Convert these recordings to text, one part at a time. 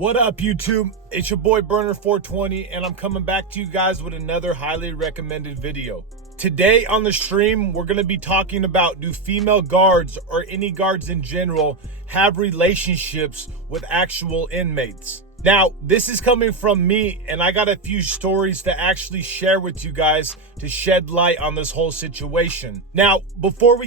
What up, YouTube? It's your boy Burner420, and I'm coming back to you guys with another highly recommended video. Today on the stream, we're going to be talking about, do female guards or any guards in general have relationships with actual inmates? Now, this is coming from me, and I got a few stories to actually share with you guys to shed light on this whole situation. Now, before we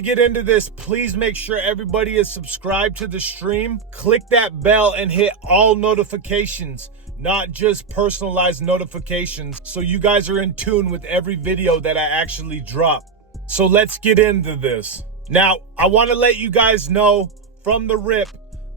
get into this, please make sure everybody is subscribed to the stream. Click that bell and hit all notifications, not just personalized notifications, so you guys are in tune with every video that I actually drop. So let's get into this. Now, I want to let you guys know from the rip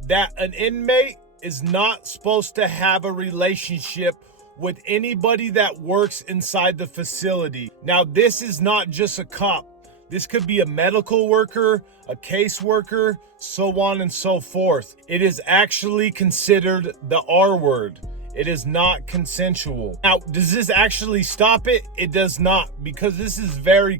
that an inmate is not supposed to have a relationship with anybody that works inside the facility. Now, this is not just a cop. This could be a medical worker, a caseworker, so on and so forth. It is actually considered the R word. It is not consensual. Now, does this actually stop it? It does not, because this is very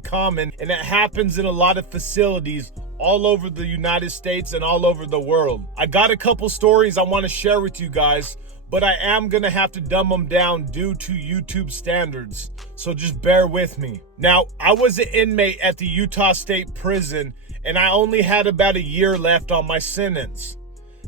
common and it happens in a lot of facilities all over the United States and all over the world. I got a couple stories I want to share with you guys, but I am going to have to dumb them down due to YouTube standards, so just bear with me. Now, I was an inmate at the Utah State Prison, and I only had about a year left on my sentence.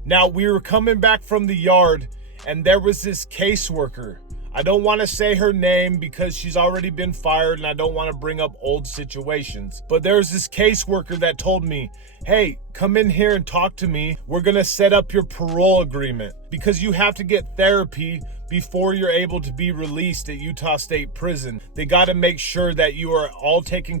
Now, we were coming back from the yard, and there was this caseworker. I don't want to say her name because she's already been fired and I don't want to bring up old situations. But there's this caseworker that told me, hey, come in here and talk to me. We're going to set up your parole agreement because you have to get therapy before you're able to be released at Utah State Prison. They got to make sure that you are all taken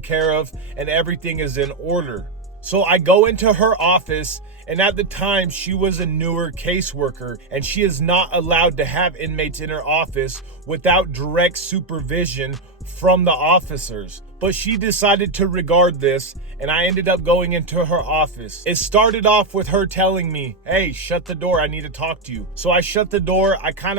care of and everything is in order. So I go into her office, and at the time she was a newer caseworker, and she is not allowed to have inmates in her office without direct supervision from the officers. But she decided to regard this, and I ended up going into her office. It started off with her telling me, hey, shut the door, I need to talk to you. So I shut the door. I kind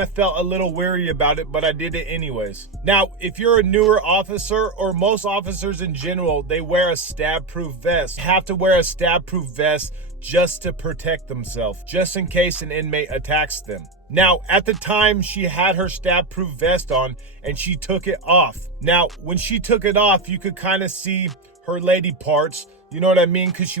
of felt a little weary about it, but I did it anyways. Now, if you're a newer officer, or most officers in general, they wear a stab-proof vest. You have to wear a stab-proof vest just to protect themselves, just in case an inmate attacks them. Now, at the time, she had her stab-proof vest on and she took it off. Now, when she took it off, you could kind of see her lady parts, you know what I mean? Because she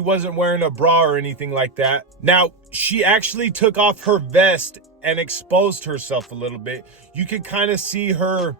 wasn't wearing a bra or anything like that. Now, she actually took off her vest and exposed herself a little bit. You could kind of see her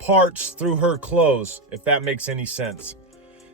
parts through her clothes, if that makes any sense.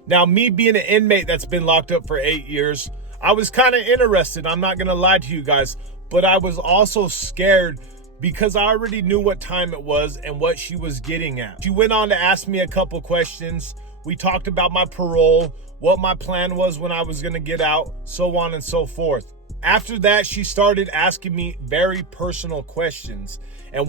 Now, me being an inmate that's been locked up for 8 years, I was kind of interested, I'm not going to lie to you guys, but I was also scared because I already knew what time it was and what she was getting at. She went on to ask me a couple questions. We talked about my parole, what my plan was when I was going to get out, so on and so forth. After that, she started asking me very personal questions. And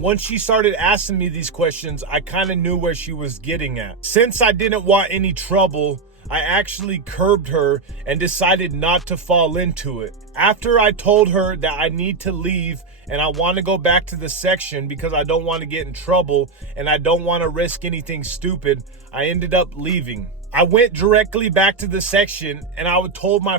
once she started asking me these questions, I kind of knew where she was getting at. Since I didn't want any trouble, I actually curbed her and decided not to fall into it. After I told her that I need to leave and I want to go back to the section because I don't want to get in trouble and I don't want to risk anything stupid, I ended up leaving. I went directly back to the section and I told my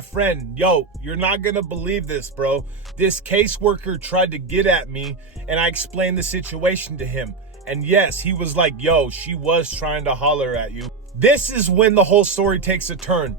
friend, yo, you're not going to believe this, bro. This caseworker tried to get at me and I explained the situation to him. And yes, he was like, yo, she was trying to holler at you. This is when the whole story takes a turn.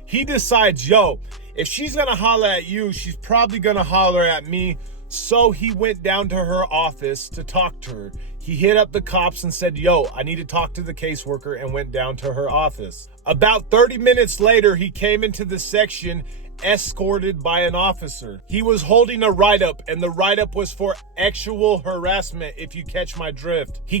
He decides, yo, if she's gonna holler at you, she's probably gonna holler at me. So he went down to her office to talk to her. He hit up the cops and said, yo, I need to talk to the caseworker, and went down to her office. About 30 minutes later, he came into the section escorted by an officer. He was holding a write-up, and the write-up was for sexual harassment, if you catch my drift. He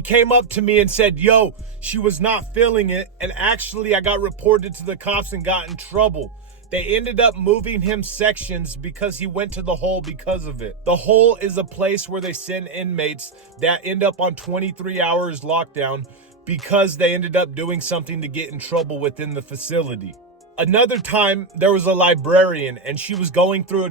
came up to me and said, yo, she was not feeling it, and actually I got reported to the cops and got in trouble. They ended up moving him sections because he went to the hole because of it. The hole is a place where they send inmates that end up on 23 hours lockdown because they ended up doing something to get in trouble within the facility. Another time, there was a librarian and she was going through a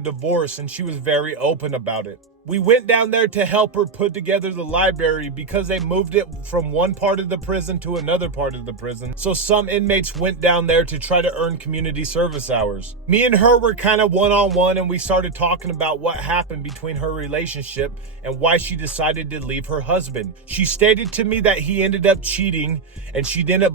divorce and she was very open about it. We went down there to help her put together the library because they moved it from one part of the prison to another part of the prison. So some inmates went down there to try to earn community service hours. Me and her were kind of one-on-one, and we started talking about what happened between her relationship and why she decided to leave her husband. She stated to me that he ended up cheating and she didn't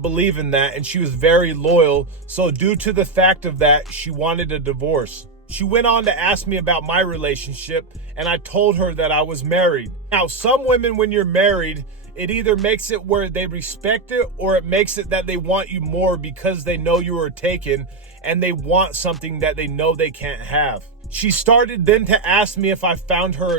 believe in that, and she was very loyal. So due to the fact of that, she wanted a divorce. She went on to ask me about my relationship, and I told her that I was married. Now, some women, when you're married, it either makes it where they respect it, or it makes it that they want you more because they know you are taken and they want something that they know they can't have. She started then to ask me if I found her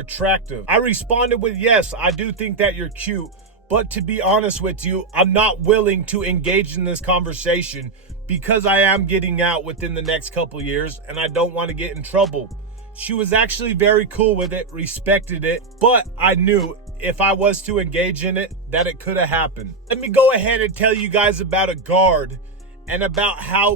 attractive. I responded with, yes, I do think that you're cute, but to be honest with you, I'm not willing to engage in this conversation because I am getting out within the next couple years and I don't want to get in trouble. She was actually very cool with it, respected it, but I knew if I was to engage in it, that it could have happened. Let me go ahead and tell you guys about a guard and about how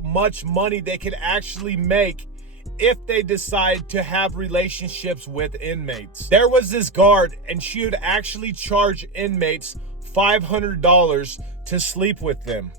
much money they could actually make if they decide to have relationships with inmates. There was this guard, and she would actually charge inmates $500 to sleep with them.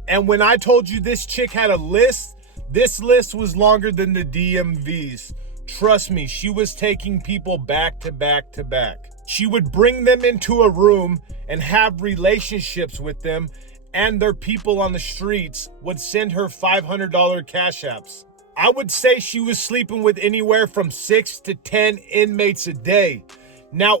And when I told you this chick had a list, this list was longer than the DMVs. Trust me, she was taking people back to back to back. She would bring them into a room and have relationships with them, and their people on the streets would send her $500 cash apps. I would say she was sleeping with anywhere from 6 to 10 inmates a day. Now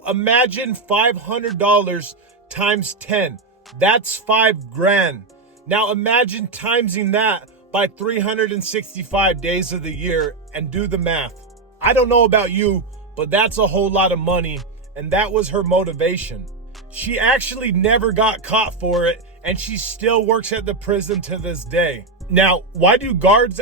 imagine $500 times 10. That's $5,000. Now imagine timesing that by 365 days of the year and do the math. I don't know about you, but that's a whole lot of money, and that was her motivation. She actually never got caught for it, and she still works at the prison to this day. Now, why do guards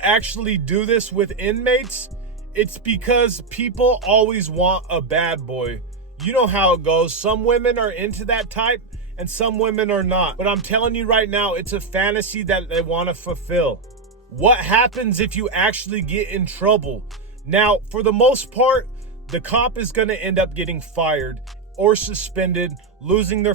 actually do this with inmates? It's because people always want a bad boy. You know how it goes. Some women are into that type and some women are not. But I'm telling you right now, it's a fantasy that they want to fulfill. What happens if you actually get in trouble? Now, for the most part, the cop is going to end up getting fired or suspended, losing their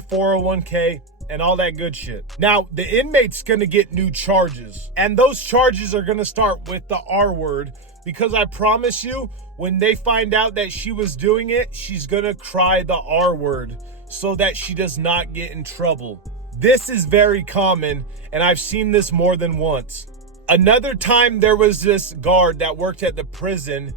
401k, and all that good shit. Now, the inmate's gonna get new charges, and those charges are gonna start with the R word, because I promise you, when they find out that she was doing it, she's gonna cry the R word so that she does not get in trouble. This is very common, and I've seen this more than once. Another time, there was this guard that worked at the prison,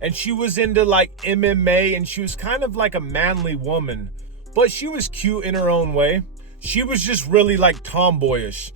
and she was into like MMA, and she was kind of like a manly woman, but she was cute in her own way. She was just really like tomboyish.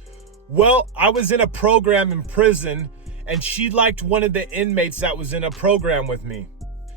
Well, I was in a program in prison, and she liked one of the inmates that was in a program with me.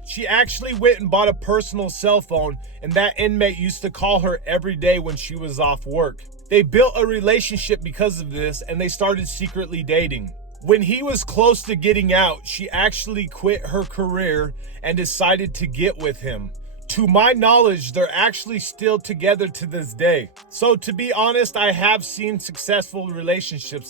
She actually went and bought a personal cell phone, and that inmate used to call her every day when she was off work. They built a relationship because of this, and they started secretly dating. When he was close to getting out, she actually quit her career and decided to get with him. To my knowledge, they're actually still together to this day. So to be honest, I have seen successful relationships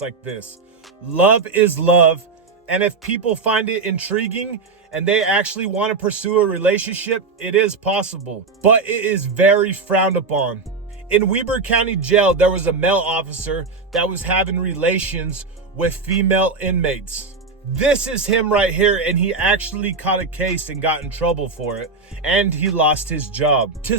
like this. Love is love, and if people find it intriguing and they actually want to pursue a relationship, it is possible, but it is very frowned upon. In Weber County Jail, there was a male officer that was having relations with female inmates. This is him right here, and he actually caught a case and got in trouble for it, and he lost his job. To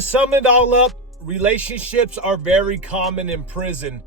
sum it all up, relationships are very common in prison,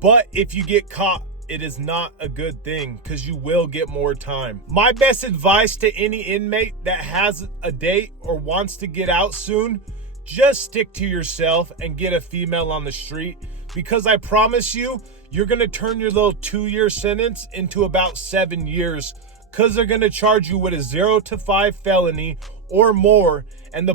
but if you get caught, it is not a good thing because you will get more time. My best advice to any inmate that has a date or wants to get out soon, just stick to yourself and get a female on the street, because I promise you, you're going to turn your little 2-year sentence into about 7 years, because they're going to charge you with a 0 to 5 felony or more, and the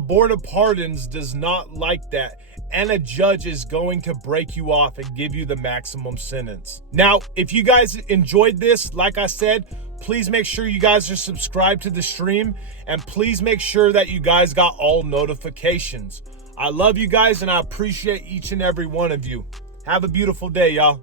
Board of Pardons does not like that, and a judge is going to break you off and give you the maximum sentence. Now, if you guys enjoyed this, like I said, please make sure you guys are subscribed to the stream, and please make sure that you guys got all notifications. I love you guys, and I appreciate each and every one of you. Have a beautiful day, y'all.